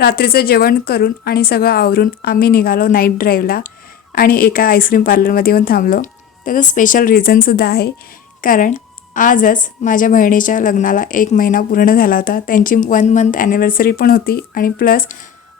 रात्रीचं जेवण करून आणि सगळं आवरून आम्ही निघालो नाईट ड्राईव्हला आणि एका आईस्क्रीम पार्लरमध्ये येऊन थांबलो. त्याचं स्पेशल रिझनसुद्धा आहे, कारण आजच माझ्या बहिणीच्या लग्नाला 1 महिना पूर्ण झाला होता. त्यांची 1 मंथ ॲनिव्हर्सरी पण होती आणि प्लस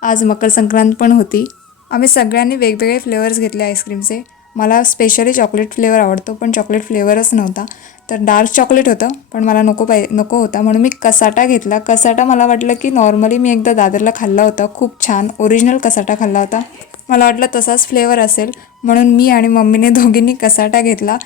आज मकर संक्रांत पण होती. आम्ही सगळ्यांनी वेगवेगळे फ्लेवर्स घेतले आईस्क्रीमचे. मला स्पेशली चॉकलेट फ्लेवर आवडतो, पण चॉकलेट फ्लेवरच नव्हता. तर डार्क चॉकलेट होतं, पण मला नको होता म्हणून मी कसाटा घेतला. कसाटा मला वाटलं की नॉर्मली मी एकदा दादरला खाल्ला होता, खूप छान ओरिजिनल कसाटा खाल्ला होता. मला वाटलं तसाच फ्लेवर असेल म्हणून मी आणि मम्मीने दोघींनी कसाटा घेतला.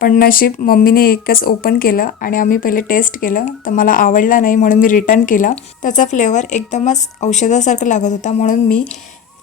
पण नशीब मम्मीने एकच ओपन केलं आणि आम्ही पहिले टेस्ट केलं तर मला आवडला नाही म्हणून मी रिटर्न केला. त्याचा फ्लेवर एकदमच औषधासारखं लागत होता म्हणून मी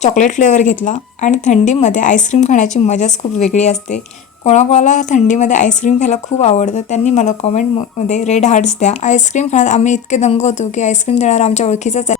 चॉकलेट फ्लेवर घेतला. आणि थंडीमध्ये आईस्क्रीम खाण्याची मजाच खूप वेगळी असते. कोणाकोणाला थंडीमध्ये आईस्क्रीम खायला खूप आवडतं, त्यांनी मला कॉमेंटमध्ये रेड हार्ट्स द्या. आईस्क्रीम खाण्यात आम्ही इतके दंग होतो की आईस्क्रीम देणारा आमच्या ओळखीचाच आहे.